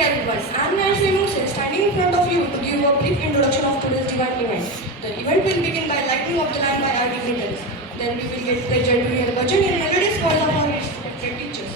dear everyone, I am Nancy Moses, standing in front of you to give you a brief introduction of today's divine event. The event will begin by lighting of the lamp by our dignitaries. Then we will get pleasure to hear bhajan and melodious voice of our respected teachers.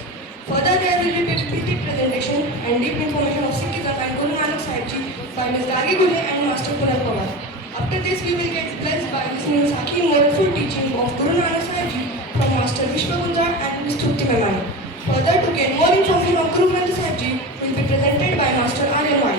Further, there will be PPT presentation and deep information of Sikhism and Guru Nanak Sahib Ji by Ms. Dagi Gule and Master Kunal Pawar. After this, we will get blessed by listening Sakhi Moreful teaching of Guru Nanak Sahib Ji from Master Vishwa Gunjar and Ms. Trupti Memani. Further, to get more information on Guru Granth Sahib Ji will be presented by Master Aryan Wai.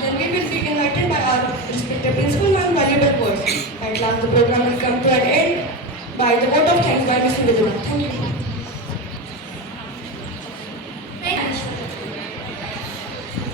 Then we will be invited by our respected principal and valuable words. At last, the program will come to an end by the vote of thanks by Mr. Vidula. Thank you.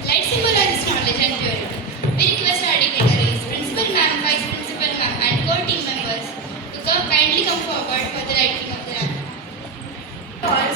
Let's symbolize this knowledge and purity. We request our dignitaries, Principal Ma'am, Vice Principal Ma'am, and core team members to kindly come forward for the lighting of the lamp.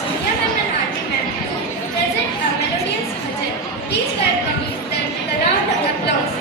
Sonia Ma'am and Aarti Ma'am to present a melodious bhajan. Please welcome them with a round of applause.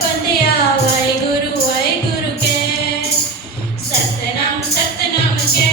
ਬੰਦਿਆ ਵਾਹਿਗੁਰੂ ਕੇ ਸਤਨਾਮ ਸਤਨਾਮ ਕੇ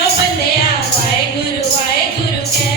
ਓ ਬੰਦਿਆ ਵਾਹਿਗੁਰੂ ਕੇ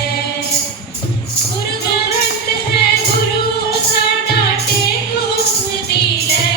ਗੁਰੂ ਗ੍ਰੰਥ ਹੈ ਗੁਰੂ ਸਾਡਾ ਟੇਕ ਹੁਕਮ ਦੀ ਲੈ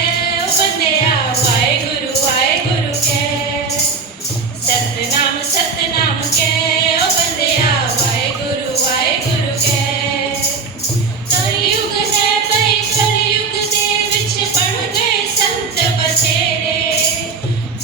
ਓ ਬੰਦਿਆ ਵਾਹਿਗੁਰੂ ਕੇ ਸਤਨਾਮ ਸਤਨਾਮ ਕੇ ਓ ਬੰਦਿਆ ਵਾਹਿਗੁਰੂ ਕੇ ਕਲਯੁਗ ਹੈ ਭਈ ਕਲਯੁਗ ਦੇ ਵਿੱਚ ਬਣ ਗਏ ਸੰਤ ਬਥੇਰੇ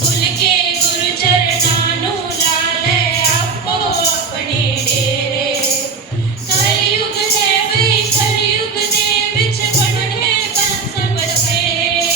ਭੁੱਲ ਕੇ ਗੁਰੂ ਚਰਨਾਂ ਨੂੰ ਲਾ ਲੈ ਆਪੋ ਆਪਣੇ ਡੇਰੇ ਕਲਯੁਗ ਹੈ ਭਈ ਕਲਯੁਗ ਦੇ ਵਿੱਚ ਬਣ ਗਏ ਸੰਤ ਬਥੇਰੇ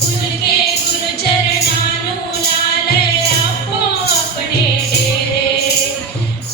ਭੁੱਲ ਕੇ ਗੁਰੂ ਚਰਨਾਂ ਨੂੰ ਲਾ ਲੈ ਆਪੋ ਆਪਣੇ ਡੇਰੇ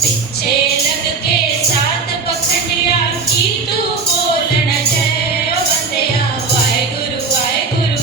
ਪਿੱਛੇ ਲੱਗ ਕੇ ਸਾਧ ਪਖੰਡਿਆ ਕੀ ਤੂੰ ਬੋਲਣ ਜੈ ਓ ਬੰਦਿਆ ਵਾਹਿਗੁਰੂ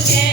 ਕੇ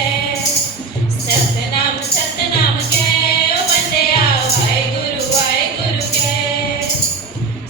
ਸਤਨਾਮ ਸਤਨਾਮ ਕੇ ਓ ਬੰਦਿਆ ਵਾਹਿਗੁਰੂ ਕੇ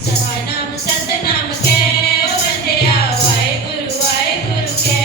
ਸਤਨਾਮ ਸਤਨਾਮ ਕੇ ਓ ਬੰਦਿਆ ਵਾਹਿਗੁਰੂ ਕੇ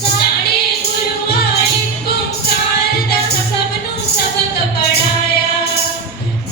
ਸਾਡੇ ਗੁਰੂਆਂ ਇੱਕ ਓਂਕਾਰ ਦਾ ਸਭ ਨੂੰ ਸਬਕ ਪੜਾਇਆ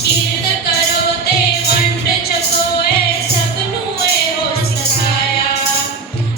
ਕੀਰਤ ਕਰੋ ਤੇ ਵੰਡ ਛਕੋ ਏ ਸਭ ਨੂੰ ਇਹੋ ਸਿਖਾਇਆ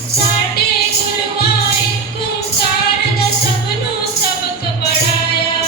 ਸਾਡੇ ਗੁਰੂਆਂ ਇੱਕ ਓਂਕਾਰ ਦਾ ਸਭ ਨੂੰ ਸਬਕ ਪੜਾਇਆ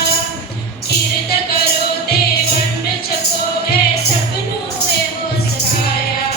ਕੀਰਤ ਕਰੋ ਤੇ ਵੰਡ ਛਕੋ ਏ ਸਭ ਨੂੰ ਇਹੋ ਸਿਖਾਇਆ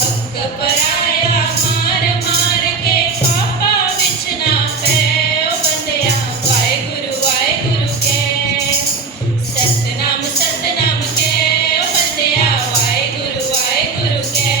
ਹੱਕ ਪਰਾਇਆ ਮਾਰ ਮਾਰ ਕੇ ਪਾਪਾਂ ਵਿੱਚ ਨਾ ਪੈ ਓ ਬੰਦਿਆ ਵਾਹਿਗੁਰੂ ਕੇ ਸਤਨਾਮ ਸਤਨਾਮ ਕੇ ਓ ਬੰਦਿਆ ਵਾਹਿਗੁਰੂ ਕੇ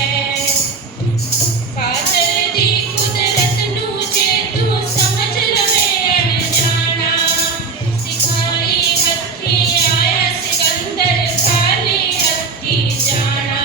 ਕਾਦਰ ਦੀ ਕੁਦਰਤ ਨੂੰ ਜੇ ਤੂੰ ਸਮਝ ਲਵੇਂ ਅਣਜਾਣਾ ਸਿਖਾਈ ਹੱਥੀ ਆਇਆ ਸਿਕੰਦਰ ਖਾਲੀ ਹੱਥੀ ਜਾਣਾ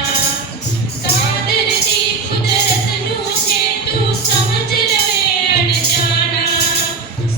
ਕਾਦਰ ਦੀ ਕੁਦਰਤ ਨੂੰ ਜੇ ਤੂੰ ਸਮਝ ਲਵੇਂ ਅਣਜਾਣਾ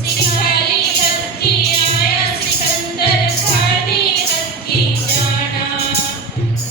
ਸਿਖਾਈ ਹੱਥੀ ਆਇਆ ਸਿਕੰਦਰ ਖਾਲੀ ਹੱਥੀ ਜਾਣਾ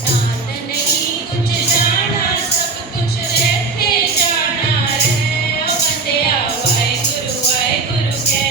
ਨਾਦ ਨਹੀਂ ਕੁਝ ਜਾਣਾ ਸਭ ਕੁਝ ਰਹਿਤੇ ਜਾਣਾ ਰਹਿ ਓ ਬੰਦਿਆ ਵਾਹਿਗੁਰੂ ਕੇ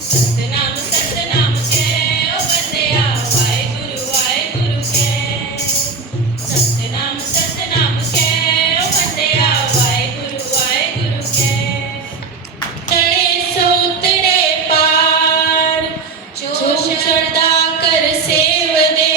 ਸਤਨਾਮ ਸਤਨਾਮ ਕੇ ਓ ਬੰਦਿਆ ਵਾਹਿਗੁਰੂ ਕੇ ਸਤਨਾਮ ਸਤਨਾਮ ਕੇ ਓ ਬੰਦਿਆ ਵਾਹਿਗੁਰੂ ਕੇ ਤੜੇ ਸੋ ਉਤਰੇ ਪਾਰ ਜੋ ਚੜਦਾ ਕਰ ਸੇਵਦੇ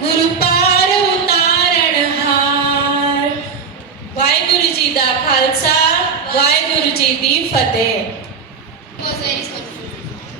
ਗੁਰੂ ਪਾਰ ਉਤਾਰਨ ਹਾਰ ਵਾਹਿਗੁਰੂ ਜੀ ਦਾ ਖਾਲਸਾ ਵਾਹਿਗੁਰੂ ਜੀ ਦੀ ਫਤਿਹ It was very soulful.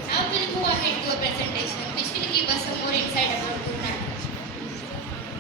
Now we'll move ahead to a presentation which will give us some more insight about Guru Nanak.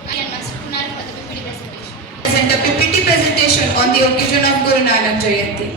I am Master Kunal for the PPT presentation. Present a PPT presentation on the occasion of Guru Nanak Jayanti.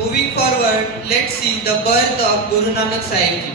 Moving forward, let's see the birth of Guru Nanak Sahib Ji.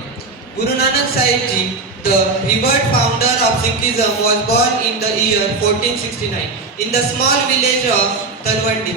Guru Nanak Sahib Ji, the revered founder of Sikhism, was born in the year 1469 in the small village of Talwandi,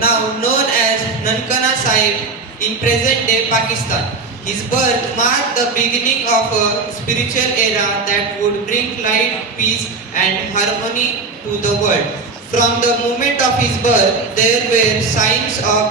now known as Nankana Sahib in present-day Pakistan. His birth marked the beginning of a spiritual era that would bring light, peace, and harmony to the world. From the moment of his birth, there were signs of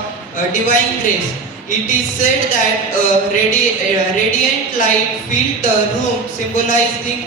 divine grace. It is said that a radiant light filled the room, symbolizing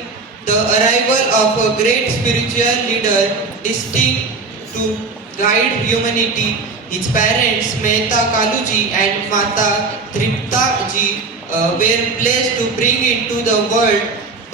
the arrival of a great spiritual leader destined to guide humanity. His parents, Mehta Kaluji and Mata Tripta ji, were placed to bring into the world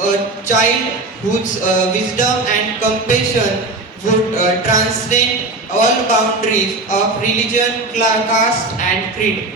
a child whose wisdom and compassion would transcend all boundaries of religion, caste, and creed.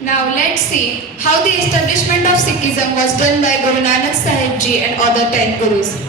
Now let's see how the establishment of Sikhism was done by Guru Nanak Sahib Ji and other 10 Gurus.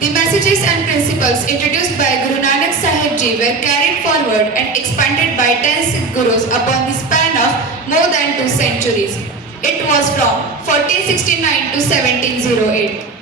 The messages and principles introduced by Guru Nanak Sahib Ji were carried forward and expanded by 10 Sikh Gurus upon the span of more than 2 centuries. It was from 1469 to 1708.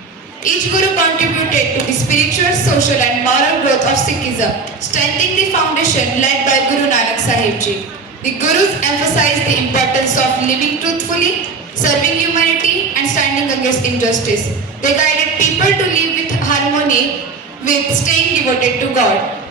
Each Guru contributed to the spiritual, social and moral growth of Sikhism, strengthening the foundation led by Guru Nanak Sahib Ji. The Gurus emphasized the importance of living truthfully, serving humanity and standing against injustice. They guided people to live with harmony, with staying devoted to God.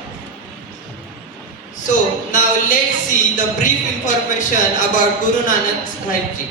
So now let's see the brief information about Guru Nanak Sahib Ji.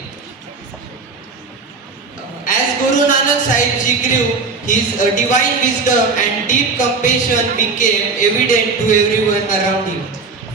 As Guru Nanak Sahib Ji grew, his divine wisdom and deep compassion became evident to everyone around him.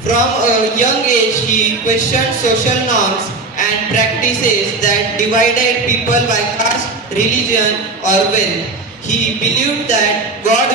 From a young age, he questioned social norms and practices that divided people by caste, religion, or wealth. He believed that God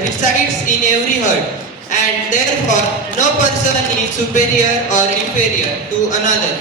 resides in every heart, and therefore no person is superior or inferior to another.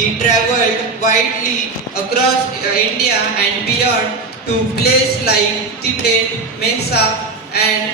He traveled widely across India and beyond to places like Tibet, Mesa, and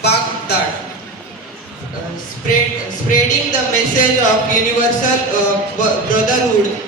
Baghdad. Spreading the message of universal brotherhood,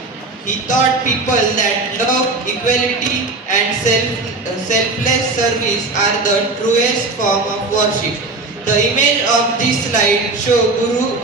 he taught people that love, equality, and selfless service are the truest form of worship. The image of this slide shows Guru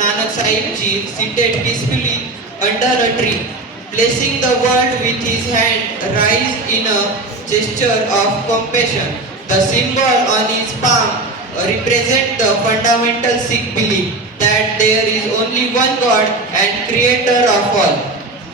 Nanak Sahib Ji seated peacefully under a tree, blessing the world with his hand raised in a gesture of compassion. The symbol on his palm represent the fundamental Sikh belief that there is only one God and creator of all.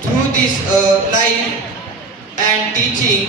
Through this life and teaching,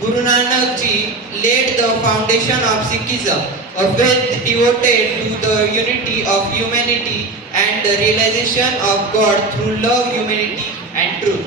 Guru Nanak Ji laid the foundation of Sikhism, a faith devoted to the unity of humanity and the realization of God through love, humanity and truth.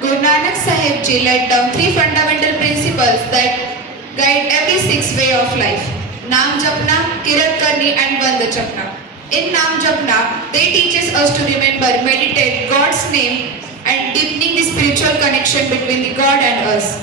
Guru Nanak Sahib Ji laid down 3 fundamental principles that guide every Sikh's way of life. Naam Japna, Kirat Karni and Vand Chapna. In Naam Japna, they teaches us to remember, meditate God's name and deepening the spiritual connection between the God and us.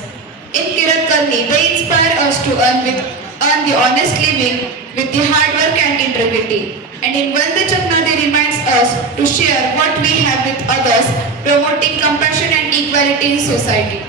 In Kirat Karni, they inspire us to earn the honest living with the hard work and integrity. And in Vand Chapna, they reminds us to share what we have with others, promoting compassion and equality in society.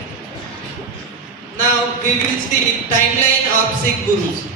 Now we will see timeline of Sikh Gurus.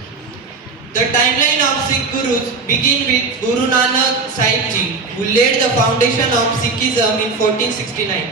The timeline of Sikh Gurus begin with Guru Nanak Sahib Ji, who laid the foundation of Sikhism in 1469.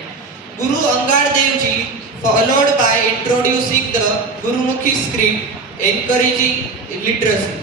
Guru Angad Dev Ji followed by introducing the Gurumukhi script, encouraging literacy.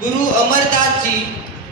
Guru Amar Das Ji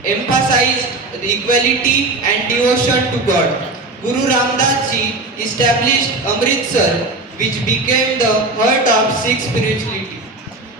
emphasized equality and devotion to God. Guru Ramdas Ji established Amritsar, which became the heart of Sikh spirituality.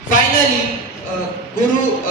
Finally, Guru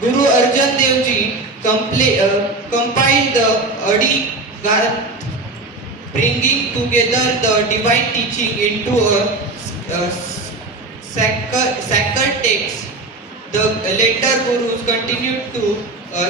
Arjan Dev Ji compiled the Adi Granth, bringing together the divine teaching into a sacred text. The later Gurus continued to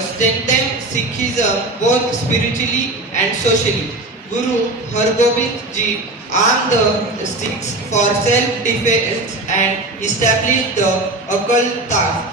strengthen Sikhism both spiritually and socially. Guru Hargobind Ji armed the Sikhs for self-defense and established the Akal Takht.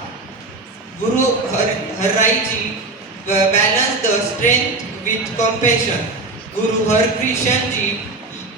Guru Har Rai Ji balanced the strength with compassion. Guru Har Krishan Ji,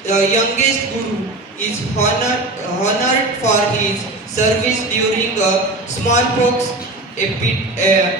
the youngest Guru, is honored for his service during a smallpox epidemic.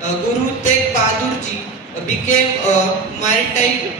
Guru Tegh Bahadur Ji became a martyr,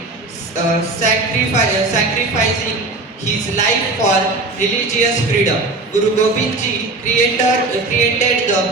sacrificing his life for religious freedom. Guru Gobind Ji created the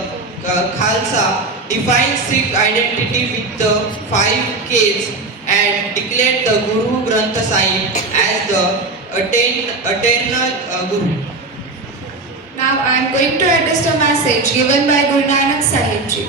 Khalsa, defined Sikh identity with the 5 Ks and declared the Guru Granth Sahib as the eternal Guru. Now I am going to address the message given by Guru Nanak Sahib Ji.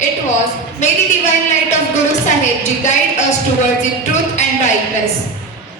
It was, may the divine light of Guru Sahib Ji guide us towards the truth and rightness.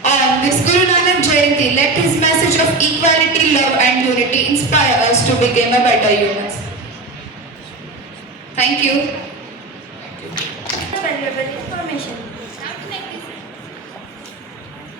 On this Guru Nanak Jayanti, let his message of equality, love and unity inspire us to become a better humans. Thank you. Valuable information.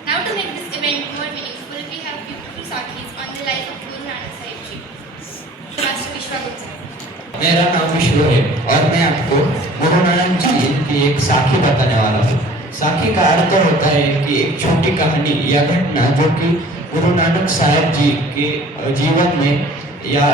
Now to make this event more meaningful, we have beautiful sakhis on the life of Guru Nanak Sahib Ji. Master Vishwagupta. मेरा नाम विष्णु है और मैं आपको गुरु नानक जी की एक साखी बताने वाला हूँ। साखी का अर्थ होता है कि एक छोटी कहानी या घटना जो कि गुरु नानक साहब जी के जीवन में या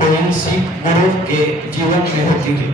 कोई सिख गुरु के जीवन में होती है।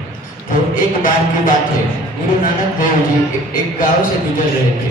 तो एक बार की बात है, गुरु नानक देव जी एक गांव से गुजर रहे थे।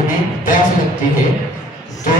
उन्हें प्यास लगती है तो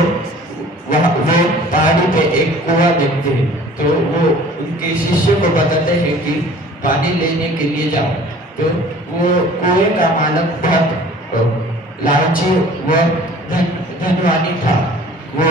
वह वो पहाड़ी पे एक कुआं देखते हैं। तो वो उनके शिष्य को बताते हैं कि पानी लेने के लिए जाओ। तो वो कुएं का मालिक बहुत लालची व धनवानी था। वो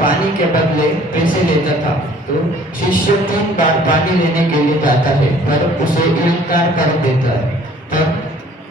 पानी के बदले पैसे लेता था। तो शिष्य 3 बार पानी लेने के लिए जाता है पर उसे इनकार कर देता है। तब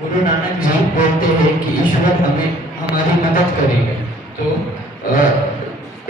गुरु नानक जी बोलते हैं कि ईश्वर हमें हमारी मदद करेगा। तो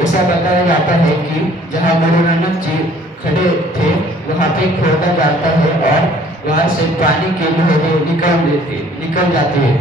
ऐसा बताया जाता है कि जहाँ गुरु नानक जी खड़े थे वहाँ पे खोदा जाता है और वहाँ से पानी की लहरें निकल जाती है।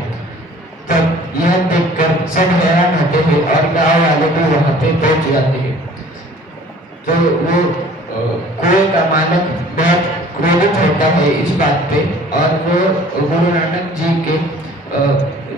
तब यह देखकर सब हैरान होते हैं और गाँव वाले भी वहाँ पे पहुँच जाते हैं। तो वो कुएं का मालिक बहुत क्रोधित होता है इस बात पे और वो गुरु नानक जी के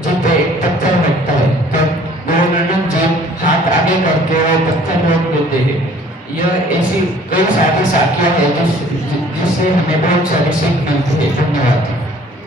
जी पे एक पत्थर रखता है। तब गुरु नानक जी हाथ आगे करके वो पत्थर रोक देते हैं। यह ऐसी कई सारी साखियाँ हैं जिससे हमें बहुत सारी सीख मिलती है। धन्यवाद।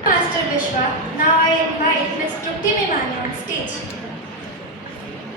Master Vishwa, now I invite Ms. Trupti Memani on stage.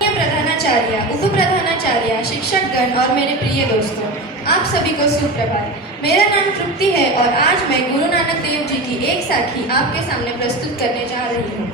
प्रधानाचार्य, उप प्रधानाचार्य, शिक्षकगण और मेरे प्रिय दोस्तों, आप सभी को सुप्रभात। मेरा नाम तृप्ति है और आज मैं गुरु नानक देव जी की एक साखी आपके सामने प्रस्तुत करने जा रही हूँ।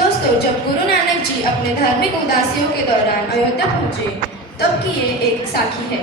दोस्तों, जब गुरु नानक जी अपने धार्मिक उदासियों के दौरान अयोध्या पहुँचे तब की ये एक साखी है।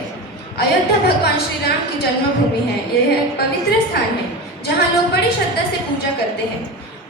अयोध्या भगवान श्री राम की जन्मभूमि है। यह एक पवित्र स्थान है जहाँ लोग बड़ी श्रद्धा से पूजा करते हैं।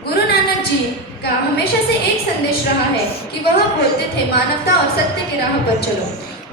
गुरु नानक जी का हमेशा से एक संदेश रहा है कि वह बोलते थे, मानवता और सत्य की राह पर चलो।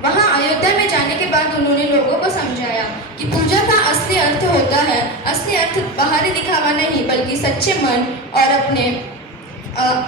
वहाँ अयोध्या में जाने के बाद उन्होंने लोगों को समझाया कि पूजा का असली अर्थ होता है, असली अर्थ बाहरी दिखावा नहीं बल्कि सच्चे मन और अपने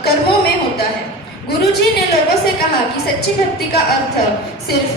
कर्मों में होता है। गुरुजी ने लोगों से कहा कि सच्ची भक्ति का अर्थ सिर्फ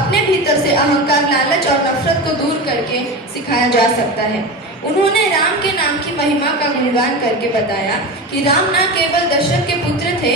अपने भीतर से अहंकार, लालच और नफरत को दूर करके सिखाया जा सकता है। उन्होंने राम के नाम की महिमा का गुणगान करके बताया कि राम न केवल दशरथ के पुत्र थे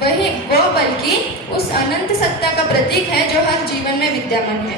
बल्कि उस अनंत सत्ता का प्रतीक है जो हर जीवन में विद्यमान है।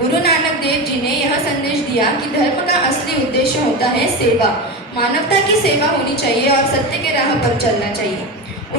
गुरु नानक देव जी ने यह संदेश दिया कि धर्म का असली उद्देश्य होता है सेवा। मानवता की सेवा होनी चाहिए और सत्य के राह पर चलना चाहिए।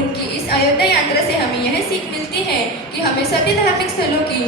उनकी इस अयोध्या यात्रा से हमें यह सीख मिलती है कि हमें सभी धार्मिक स्थलों की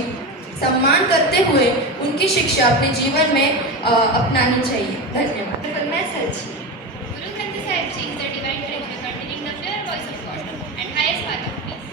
सम्मान करते हुए उनकी शिक्षा अपने जीवन में अपनानी चाहिए। धन्यवाद। Guru Granth Sahib Ji is the divine treasure containing the pure voice of God and highest path of peace.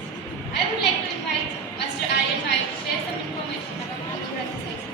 I would like to invite Master Aryan White to share some information about Guru Granth Sahib Ji.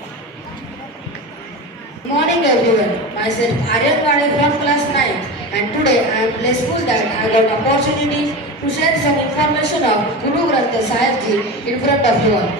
Good morning everyone. Myself Aryan White from class 9 and today I am blissful that I got opportunity to share some information of Guru Granth Sahib Ji in front of you all.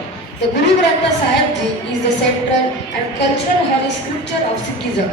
The Guru Granth Sahib Ji is the central and cultural holy scripture of Sikhism,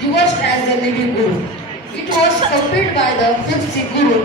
reversed as the living Guru. It was compiled by the 5th Sikh Guru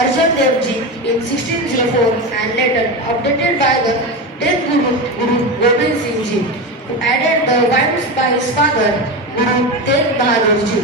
Arjan Dev Ji in 1604 and later updated by the 10th Guru Gobind Singh Ji, who added the volumes by his father Guru Tegh Bahadur Ji.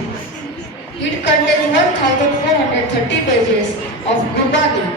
It contains 1430 pages of Gurbani,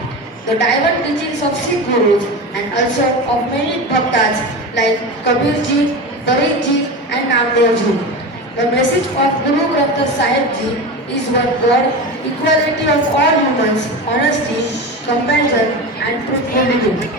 the divine teachings of Sikh Gurus and also of many Bhaktas like Kabir Ji, Farid Ji and Namdev Ji. The message of Guru Granth Sahib Ji is one God, equality of all humans, honesty, compassion and truthfulness.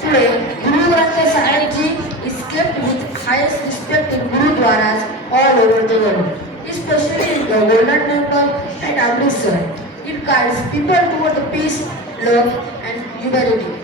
Today, Guru Granth Sahib Ji is kept with highest respect in Gurudwaras all over the world, especially in the Golden Temple and Amritsar. It guides people toward the peace, love and humanity.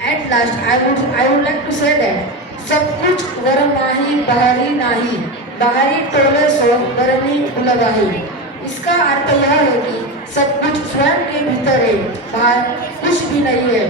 At last, I would like to say that सब कुछ वर माही बाहरी नाही, बाहरी टोले सो बरनी गुलबाही। इसका अर्थ यह है कि सब कुछ स्वयं के भीतर है, बाहर कुछ भी नहीं है।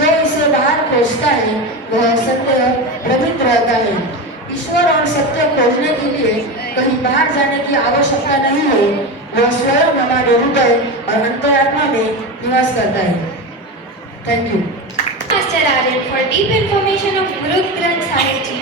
जो इसे बाहर खोजता है वह सत्य भ्रमित रहता है। ईश्वर और सत्य खोजने के लिए कहीं बाहर जाने की आवश्यकता नहीं है, वह स्वयं हमारे हृदय और अंतरात्मा में निवास करता है। Thank you. Master Aryan for deep information of Guru Granth Sahib Ji.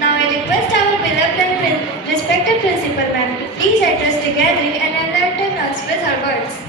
Now I request our beloved and respected principal ma'am to please address the gathering and enlighten us with her words.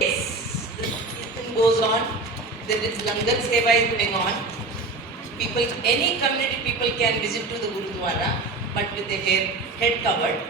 Yes, the season goes on. There is Langar Seva is going on. People, any community people can visit to the Gurudwara, but with their head covered.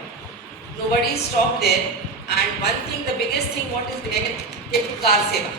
Nobody is stopped there. And one thing, the biggest thing, what is there? They do Kar Seva.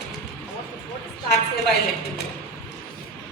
What is Kar Seva? I let you know.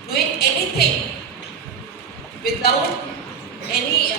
Doing anything without any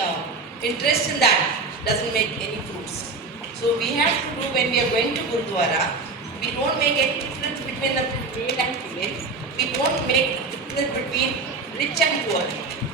interest in that doesn't make any fruits. So we have to do, when we are going to Gurudwara, we don't make any difference between the male and female. We don't make difference between rich and poor.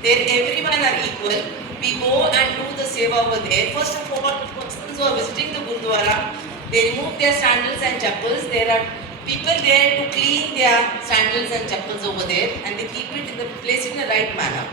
There everyone are equal. We go and do the seva over there. First of all, persons who are visiting the Gurudwara, they remove their sandals and chappals. There are people there to clean their sandals and chappals over there, and they keep it in the place in the right manner.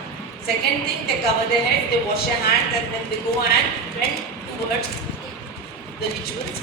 Second thing, they cover their head, they wash their hands, and then they go and trend towards the rituals.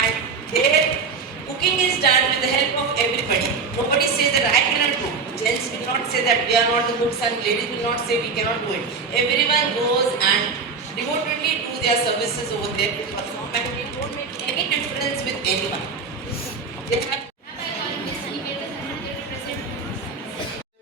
And their cooking is done with the help of everybody. Nobody says that I cannot cook. Gents will not say that we are not the cooks, and ladies will not say we cannot do it. Everyone goes and devotedly do their services over there to perform, and we don't make any difference with anyone. They have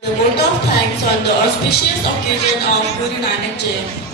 The vote of thanks on the auspicious occasion of Guru Nanak Jayanti.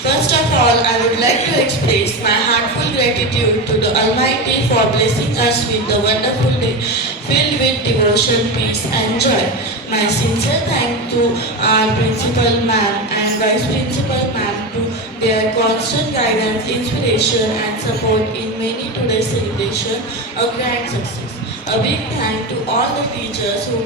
First of all, I would like to express my heartfelt gratitude to the Almighty for blessing us with the wonderful day filled with devotion, peace and joy. My sincere thanks to our principal ma'am and vice principal ma'am to their constant guidance, inspiration and support in many today's celebration a grand success. A big thank to all the teachers who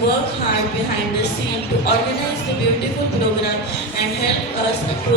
work hard behind the scene to organize the beautiful program and help us to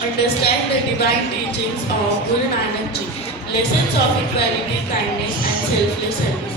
understand the divine teachings of Guru Nanak Ji, lessons of equality, kindness and selfless service.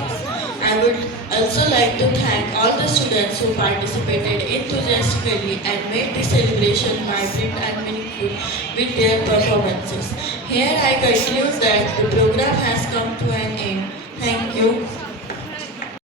I would also like to thank all the students who participated enthusiastically and made the celebration vibrant and meaningful with their performances. Here I conclude that the program has come to an end. Thank you.